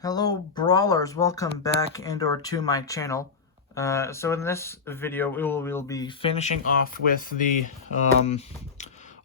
Hello Brawlers, welcome back and/or to my channel. So in this video we'll be finishing off with the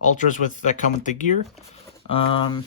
Ultras that come with the gear. Yeah,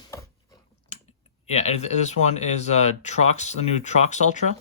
this one is Trox, the new Trox Ultra.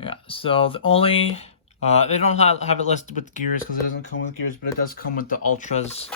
Yeah, so the only they don't have it listed with gears because it doesn't come with gears, but it does come with the Ultras.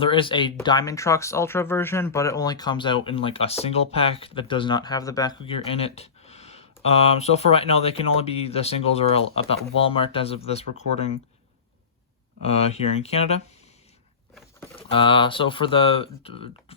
There is a Diamond Trox Ultra version, but it only comes out in like a single pack that does not have the BakuGear in it. So for right now, they can only be, the singles are about Walmart as of this recording here in Canada. So for the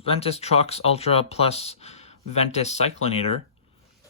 Ventus Trox Ultra plus Ventus Cyclonator,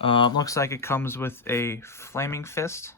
looks like it comes with a Flaming Fist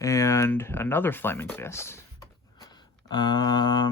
and another Flaming Fist.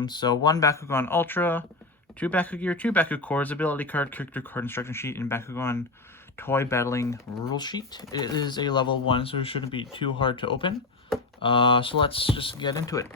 So one Bakugan Ultra, 2 BakuGear, 2 BakuCores, ability card, character card, instruction sheet, and Bakugan toy battling rule sheet. It is a level 1, so it shouldn't be too hard to open. So let's just get into it.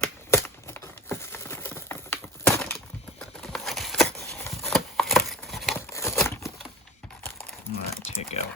Alright, take out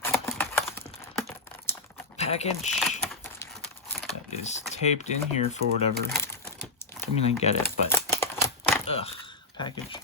package that is taped in here for whatever. I mean, I get it, but package.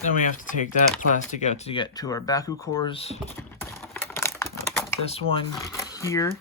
Then we have to take that plastic out to get to our Baku cores. This one here.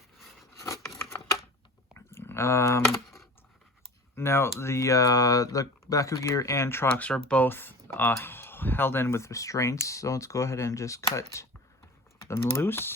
Now the BakuGear and Trox are both held in with restraints, so let's go ahead and just cut them loose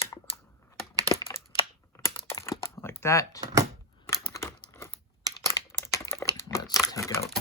like that. Let's take out.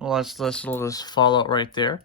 Well, this will just fall out right there.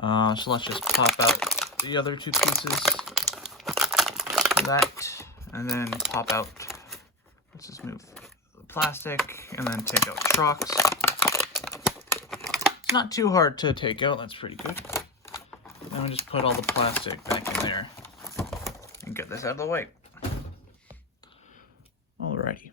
So let's just pop out the other 2 pieces. That, and then pop out. Let's just move the plastic, and then take out Trox. It's not too hard to take out. That's pretty good. Then we just put all the plastic back in there and get this out of the way. Alrighty.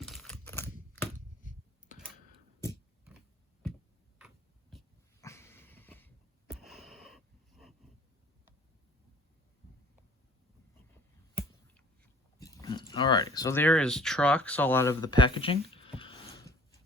Alrighty, so there is Trox all out of the packaging.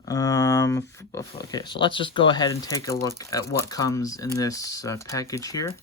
Okay, so let's just go ahead and take a look at what comes in this package here.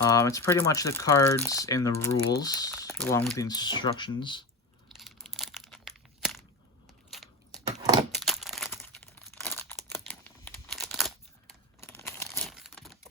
It's pretty much the cards and the rules, along with the instructions.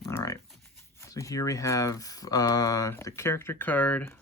Alright, so here we have the character card,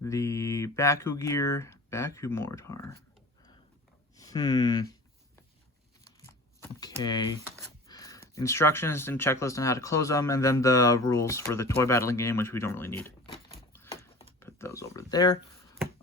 the BakuGear, Bakumortar. Okay. Instructions and checklist on how to close them, and then the rules for the toy battling game, which we don't really need. Put those over there.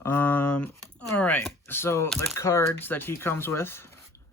Alright, so the cards that he comes with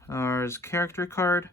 are his character card,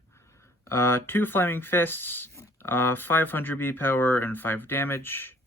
2 Flaming Fists, 500 B power, and 5 damage.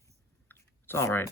It's alright.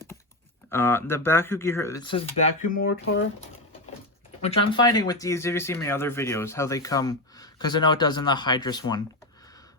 The BakuGear, it says Bakumortar, which I'm finding with these, if you see my other videos, how they come, because I know it does in the Hydrus one.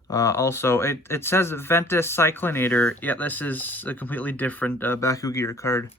Also, it says Ventus Cyclonator, yet this is a completely different BakuGear card.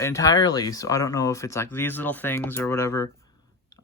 Entirely, so I don't know if it's like these little things or whatever.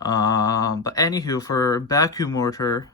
But anywho, for Bakumortar,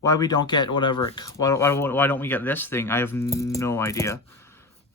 why we don't get whatever, why don't we get this thing, I have no idea.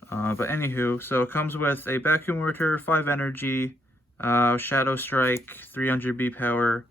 But anywho, so it comes with a Bakumortar, 5 energy, Shadow Strike, 300 B power,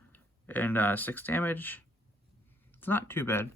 and 6 damage. It's not too bad.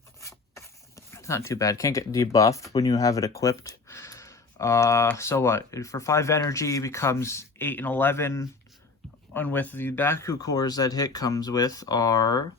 It's not too bad. Can't get debuffed when you have it equipped. So what? For 5 energy, becomes 8 and 11. And with the Baku cores that it comes with are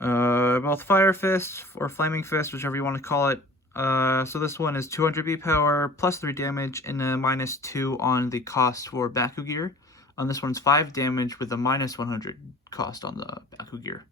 both Fire Fist or Flaming Fist, whichever you want to call it. So this one is 200 B power, plus 3 damage, and a -2 on the cost for BakuGear. On this one's 5 damage with a -100 cost on the BakuGear.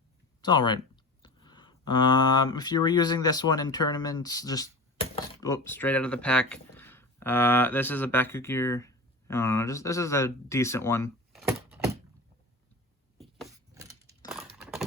It's alright. If you were using this one in tournaments, just straight out of the pack, this is a BakuGear I don't know, this is a decent one.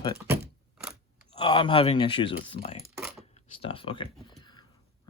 But I'm having issues with my stuff. Okay.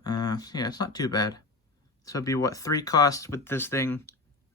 Yeah, it's not too bad. So it'd be what, 3 costs with this thing.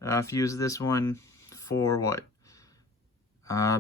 If you use this one for what?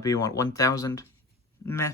Be what, 1,000? Meh.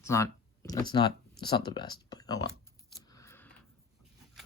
It's not the best, but oh well.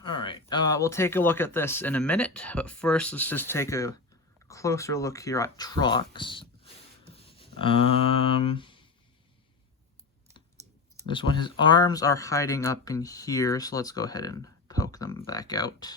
Alright, we'll take a look at this in a minute, but first let's just take a closer look here at Trox. This one, his arms are hiding up in here, so let's go ahead and poke them back out.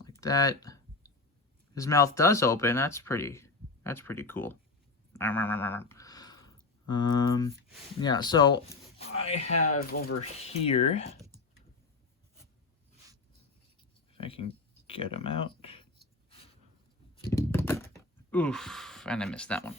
Like that. His mouth does open, that's pretty cool. Yeah, so I have over here, if I can get him out. Oof, and I missed that one.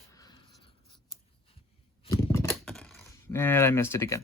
And I missed it again.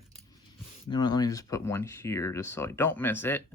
You know what, let me just put one here just so I don't miss it.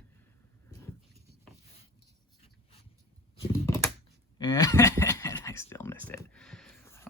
And I still missed it.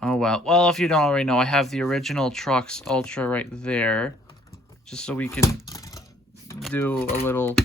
Oh well. Well, if you don't already know, I have the original Trox Ultra right there. Just so we can do a little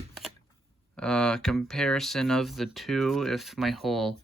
comparison of the two if my whole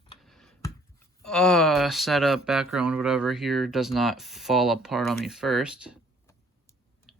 setup, background, whatever here does not fall apart on me first.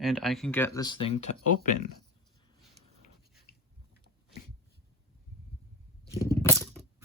And I can get this thing to open.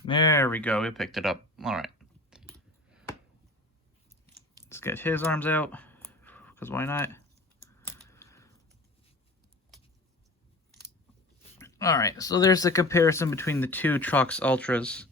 There we go, we picked it up. Alright. Let's get his arms out, because why not? Alright, so there's the comparison between the two Trox Ultras.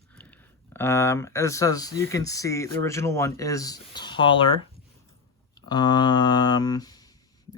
As you can see, the original one is taller.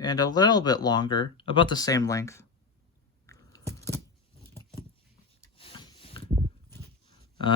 And a little bit longer, about the same length.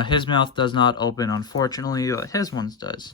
His mouth does not open, unfortunately, but his one's does.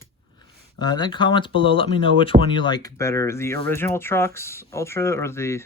Then comments below, let me know which one you like better, the original Trox Ultra or the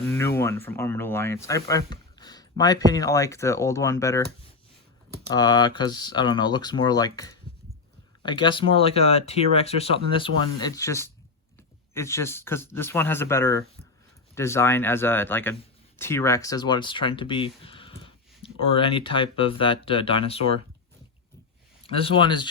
new one from Armored Alliance. My opinion, I like the old one better, because, I don't know, it looks more like, I guess more like a T-Rex or something. This one, it's just because this one has a better design as like a T-Rex is what it's trying to be, or any type of that dinosaur. This one is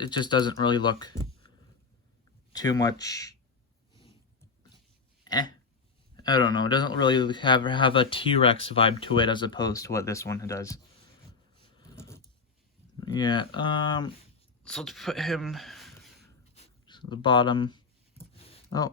it just doesn't really look too much. I don't know. It doesn't really have a T-Rex vibe to it as opposed to what this one does. Yeah. So let's put him to the bottom. Oh,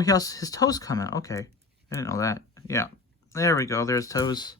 he has his toes come out. Okay, I didn't know that. Yeah, there we go. There's toes.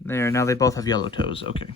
There, now they both have yellow toes. Okay.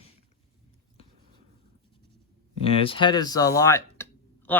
Yeah, his head is a lot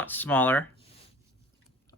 smaller.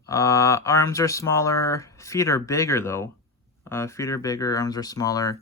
Arms are smaller. Feet are bigger though. Feet are bigger. Arms are smaller.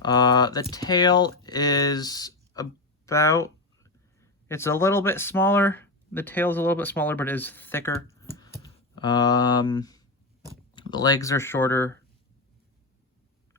The tail is about. It's a little bit smaller. The tail's a little bit smaller, but it is thicker. The legs are shorter.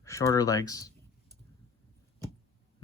Shorter legs.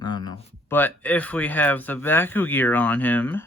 I don't know. But if we have the BakuGear on him,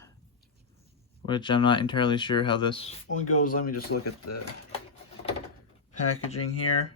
which I'm not entirely sure how this one goes. Let me just look at the packaging here.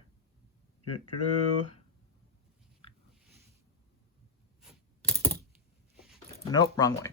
Nope, wrong way.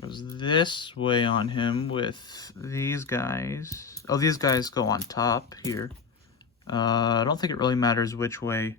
Goes this way on him with these guys. Oh, these guys go on top here. I don't think it really matters which way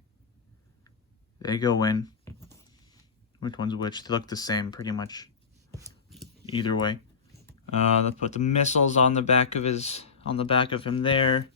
they go in. Which one's which? They look the same pretty much either way. Let's put the missiles on the back of him there. And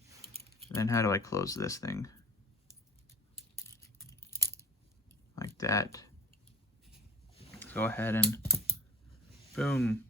then how do I close this thing? Like that. Go ahead and boom.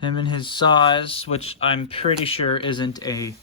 Him and his saws, which I'm pretty sure isn't a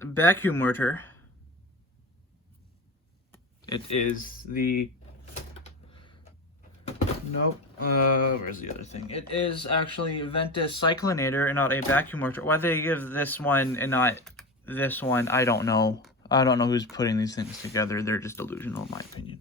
vacuum mortar. It is the... Nope. Where's the other thing? It is actually Ventus Cyclonator and not a vacuum mortar. Why they give this one and not this one, I don't know. I don't know who's putting these things together. They're just delusional, in my opinion.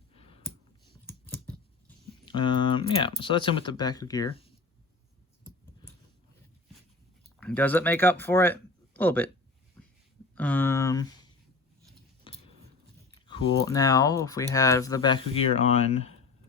Yeah, so that's him with the BakuGear. Does it make up for it? A little bit. Cool. Now, if we have the BakuGear on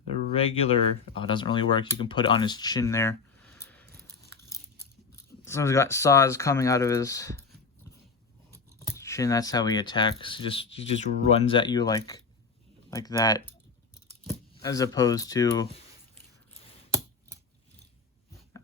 the regular... Oh, it doesn't really work. You can put it on his chin there. So he's got saws coming out of his chin. That's how he attacks. He just runs at you like that, as opposed to,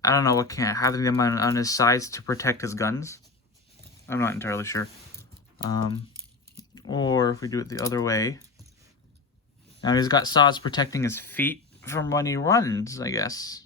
I don't know what having them on his sides to protect his guns. I'm not entirely sure. Or if we do it the other way. Now he's got saws protecting his feet from when he runs, I guess.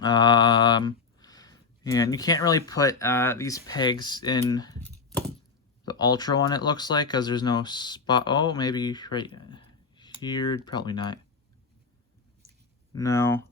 Yeah, and you can't really put these pegs in the Ultra one, it looks like, because there's no spot. Oh, maybe right here. Probably not. No.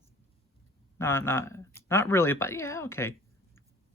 Not really, but yeah, okay.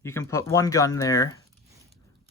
You can put one gun there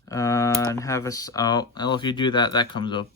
and have a... Oh, well, if you do that, that comes up.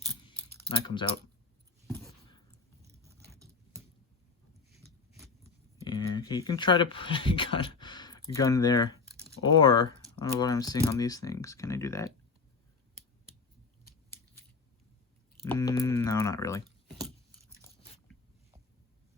That comes out. Yeah, okay, you can try to put a gun there. Or, I don't know what I'm seeing on these things. Can I do that? No, not really.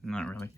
Not really.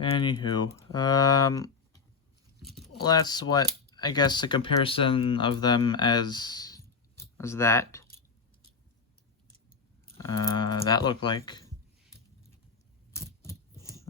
Anywho, that's what, I guess, a comparison of them as that. That looked like.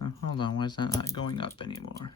Oh, hold on, why is that not going up anymore?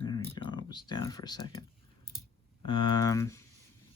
There we go, it was down for a second.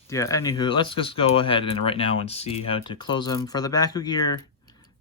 Yeah, anywho, let's just go ahead and right now and see how to close them. For the BakuGear,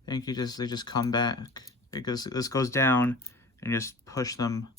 I think they just come back. This goes down and you just push them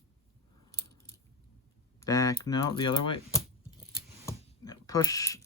back. No, the other way. Push,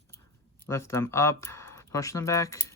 lift them up, push them back,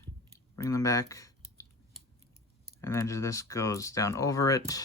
bring them back, and then this goes down over it,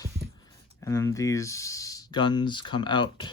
and then these guns come out.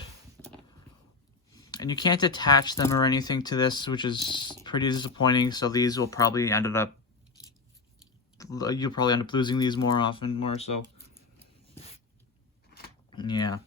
And you can't attach them or anything to this, which is pretty disappointing. So these will probably you'll probably end up losing these more so. Yeah.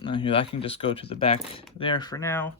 Now here, that can just go to the back there for now.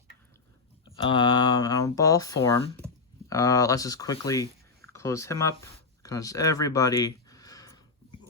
On ball form, let's just quickly close him up, because everybody,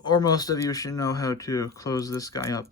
or most of you, should know how to close this guy up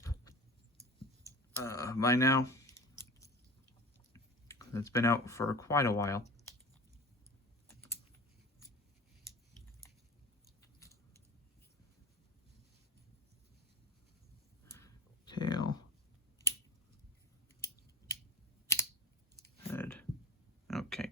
by now. It's been out for quite a while. Tail. Head. Okay.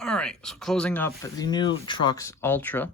Alright, so closing up the new Trox Ultra.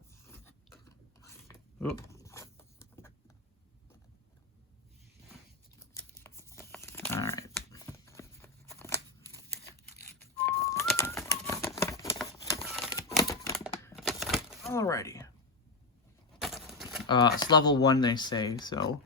Oop. Alright. Alrighty. It's level 1, they say, so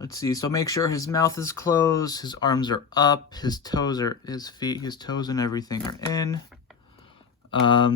let's see. So make sure his mouth is closed, his arms are up, his toes and everything are in.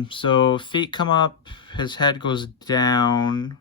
So feet come up, his head goes down,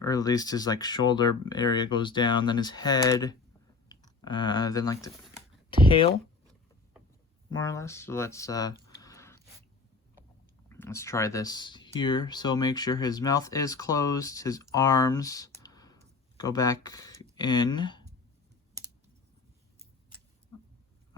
or at least his shoulder area goes down, then his head, then the tail, more or less. So let's try this here. So make sure his mouth is closed, his arms go back in.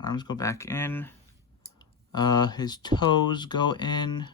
Arms go back in. His toes go in. Make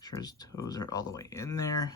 sure his toes are all the way in there.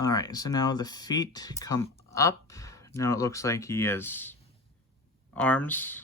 Alright, so now the feet come up. Now it looks like he has arms.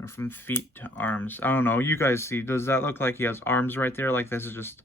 Or from feet to arms. I don't know. You guys see. Does that look like he has arms right there? Like this is just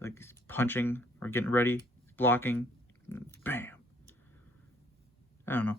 like he's punching or getting ready, blocking. Bam. I don't know.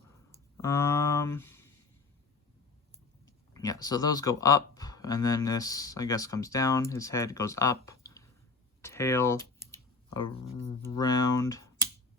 Yeah, so those go up, and then this, I guess, comes down. His head goes up, tail around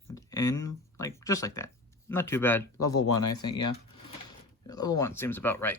and in, like just like that. Not too bad. Level 1, I think, yeah. Level 1 seems about right.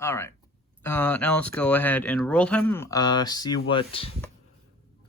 All right. Now let's go ahead and roll him. See which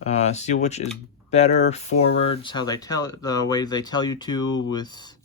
is better forwards, the way they tell you to with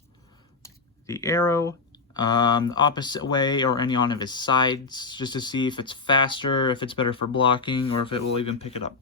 the arrow, the opposite way, or any on of his sides, just to see if it's faster, if it's better for blocking, or if it will even pick it up.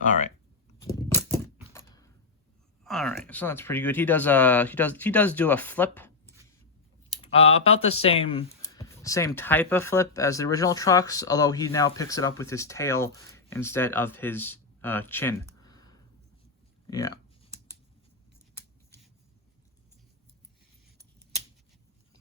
All right. All right, so that's pretty good. He does do a flip, about the same type of flip as the original Trox, although he now picks it up with his tail instead of his chin. Yeah.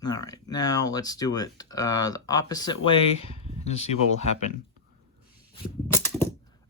All right, now let's do it the opposite way and see what will happen.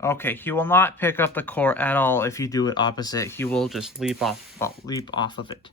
Okay, he will not pick up the core at all if you do it opposite. He will just leap off of it.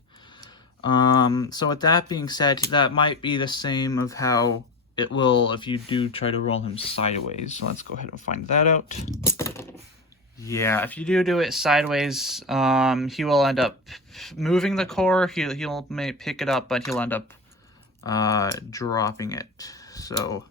So with that being said, that might be the same of how it will if you do try to roll him sideways. So let's go ahead and find that out. Yeah, if you do it sideways, he will end up moving the core. He'll may pick it up, but he'll end up dropping it. So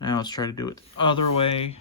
now let's try to do it the other way.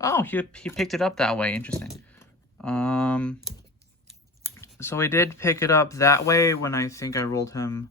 Oh, he picked it up that way. Interesting. So he did pick it up that way when I think I rolled him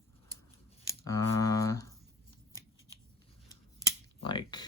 like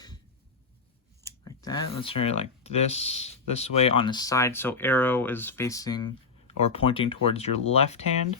that. Let's try it like this way on the side, so arrow is facing or pointing towards your left hand.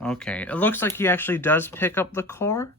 Okay, it looks like he actually does pick up the core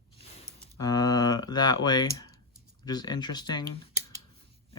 that way, which is interesting.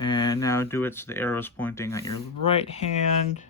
And now do it so the arrow's pointing at your right hand.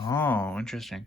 Oh, interesting.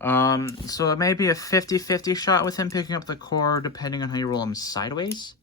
So it may be a 50-50 shot with him picking up the core, depending on how you roll him sideways.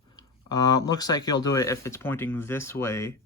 Looks like he'll do it if it's pointing this way,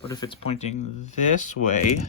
but if it's pointing this way,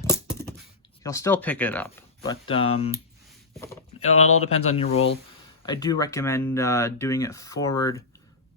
he'll still pick it up. But it all depends on your roll. I do recommend doing it forward,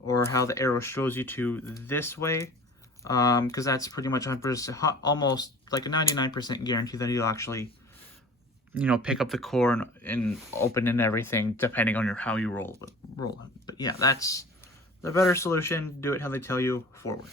or how the arrow shows you to this way, because that's pretty much 100%, almost like a 99% guarantee that he'll actually, pick up the core and open and everything, depending on how you roll him. But yeah, that's the better solution. Do it how they tell you, forward.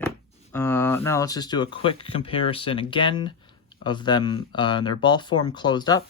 Yeah. Now let's just do a quick comparison again of them in their ball form closed up,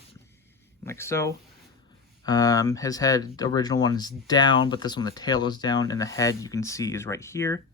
like so. His head, the original one, is down, but this one, the tail is down, and the head, you can see, is right here.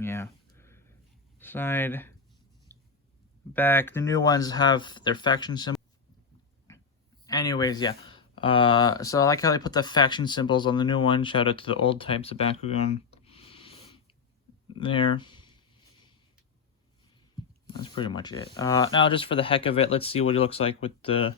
Yeah. Side, back. The new ones have their faction symbol. Anyways, yeah. So I like how they put the faction symbols on the new one. Shout out to the old types of Bakugan. There. That's pretty much it. Now, just for the heck of it, let's see what he looks like with the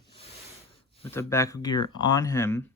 BakuGear on him.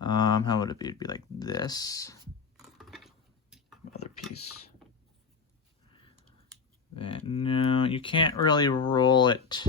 How would it be? It'd be like this. Other piece. No, you can't really roll it.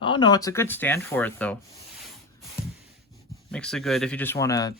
Oh no, it's a good stand for it though. Makes it good if you just want to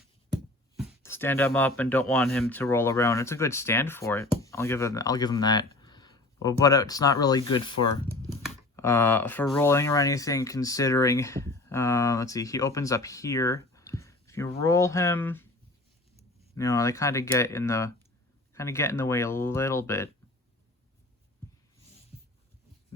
stand him up and don't want him to roll around. It's a good stand for it. I'll give him that. Well, but it's not really good for rolling or anything, considering let's see, he opens up here. If you roll him, they kind of get in the way a little bit.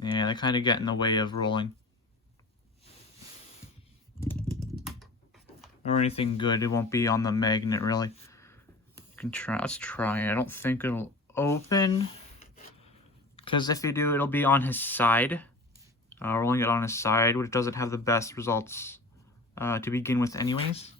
Yeah, they kind of get in the way of rolling. Or anything good. It won't be on the magnet, really. You can try. Let's try. I don't think it'll open, because if you do, it'll be on his side. Rolling it on his side, which doesn't have the best results to begin with anyways.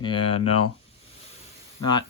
Yeah, no. Not.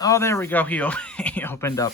Oh, there we go. He opened up.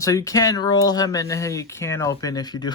So you can roll him and he can open if you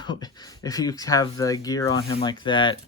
have the gear on him like that.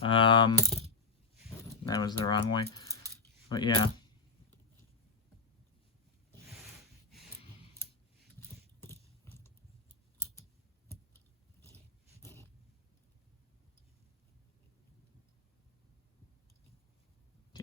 That was the wrong way. But yeah.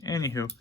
Anywho,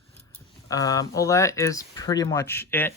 well, that is pretty much it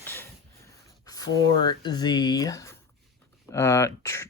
for the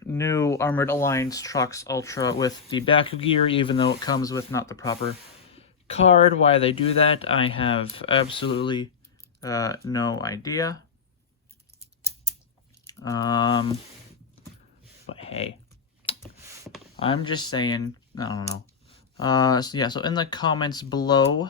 new Armored Alliance Trox Ultra with the BakuGear, even though it comes with not the proper card. Why they do that, I have absolutely no idea. But hey, I'm just saying, I don't know. So yeah, so in the comments below,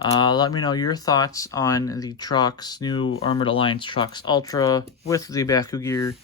let me know your thoughts on the Trox, new Armored Alliance Trox Ultra with the BakuGear.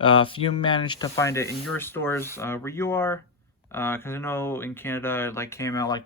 If you managed to find it in your stores where you are, because I know in Canada it like came out like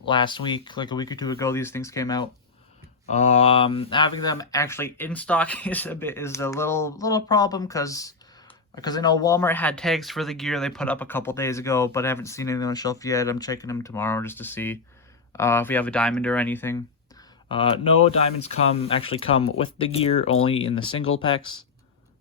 last week, like a week or two ago, these things came out. Having them actually in stock is a little problem because I know Walmart had tags for the gear they put up a couple days ago, but I haven't seen anything on the shelf yet. I'm checking them tomorrow just to see if we have a diamond or anything. No diamonds actually come with the gear, only in the single packs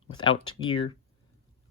without gear.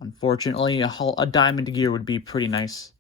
Unfortunately, a diamond gear would be pretty nice.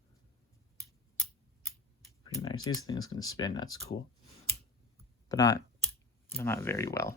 Pretty nice. These things can spin. That's cool, but not very well.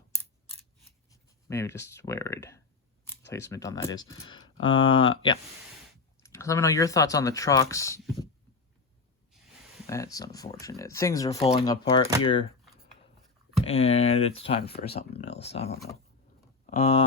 Maybe just weird placement on that is. Yeah. Let me know your thoughts on the Trox. That's unfortunate. Things are falling apart here, and it's time for something else. I don't know.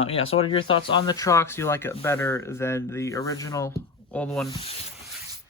Yeah, so what are your thoughts on the Trox? You like it better than the original old one?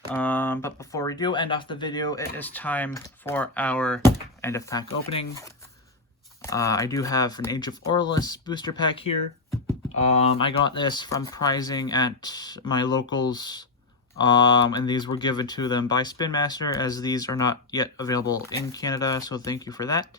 But before we do end off the video, it is time for our end of pack opening. I do have an Age of Orlis booster pack here. I got this from prizing at my locals, and these were given to them by Spin Master, as these are not yet available in Canada, so thank you for that.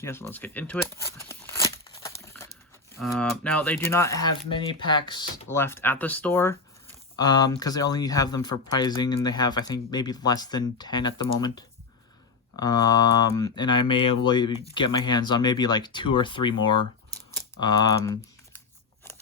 Yes, let's get into it. Now, they do not have many packs left at the store, because they only have them for prizing, and they have, I think, maybe less than 10 at the moment. And I may able to get my hands on maybe like 2 or 3 more,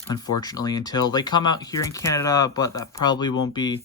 unfortunately, until they come out here in Canada, but that probably won't be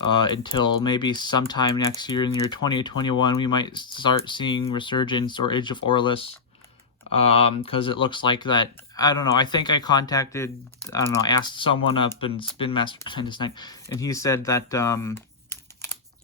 until maybe sometime next year, in the year 2021, we might start seeing Resurgence or Age of Orlis, because it looks like that, I don't know, I think I asked someone up in Spin Master this night, and he said that, I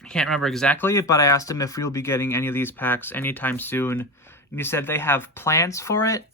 can't remember exactly, but I asked him if we'll be getting any of these packs anytime soon, and he said they have plans for it,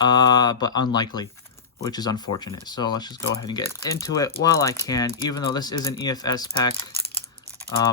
but unlikely, which is unfortunate. So let's just go ahead and get into it while I can, even though this is an EFS pack,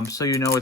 so you know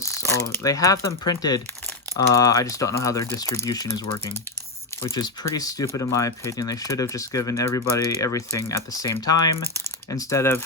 they have them printed, I just don't know how their distribution is working, which is pretty stupid in my opinion. They should have just given everybody everything at the same time, instead of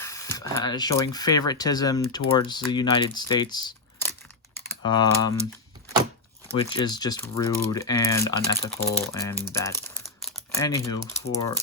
showing favoritism towards the United States, which is just rude and unethical and bad. Anywho, for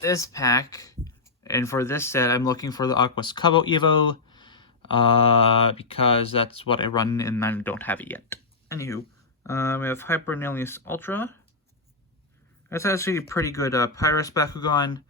this pack, and for this set, I'm looking for the Aquas Cabo Evo, because that's what I run and I don't have it yet. Anywho, we have Hypernilius Ultra. That's actually a pretty good Pyrus Bakugan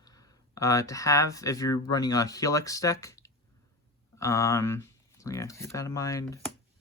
to have if you're running a Helix deck. So yeah, keep that in mind.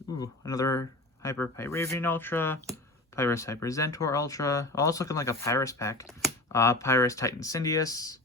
Ooh, another Hyper Pyravian Ultra, Pyrus Hyper Zentor Ultra. Oh, it's looking like a Pyrus pack. Pyrus Titan Syndius.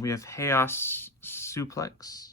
We have Chaos Suplex.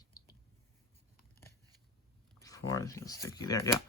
Sticky there, yeah.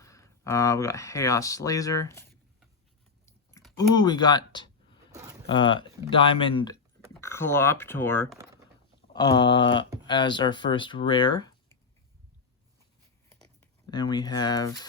We got Chaos Laser. Ooh, we got Diamond Cloptor as our first rare. Then we have,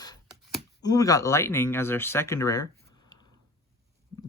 ooh, we got Lightning as our second rare.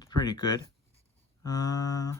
Pretty good. Ooh,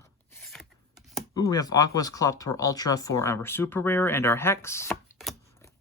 we have Aqua's Cloptor Ultra for our super rare, and our Hex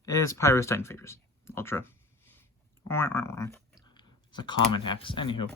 is Pyrus Titan Phasers Ultra. It's a common Hex. Anywho.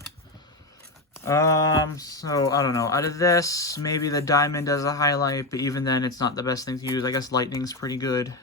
So, I don't know. Out of this, maybe the Diamond as a highlight, but even then, it's not the best thing to use. I guess Lightning's pretty good.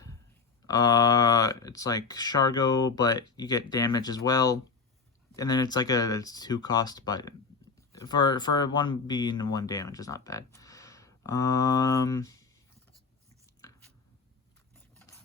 It's like Shargo, but you get damage as well. And then it's like it's 2 cost, but for 1 being and 1 damage is not bad.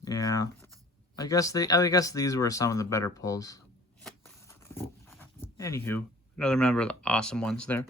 Yeah. I guess these were some of the better pulls. Anywho, another member of the awesome ones there.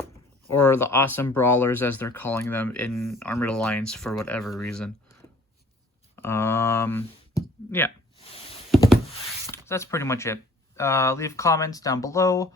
Or the awesome brawlers, as they're calling them in Armored Alliance for whatever reason. Yeah. So that's pretty much it. Leave comments down below.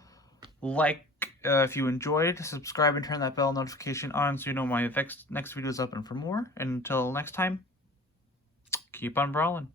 Like if you enjoyed. Subscribe and turn that bell notification on so you know my next video is up and for more. And until next time, keep on brawling.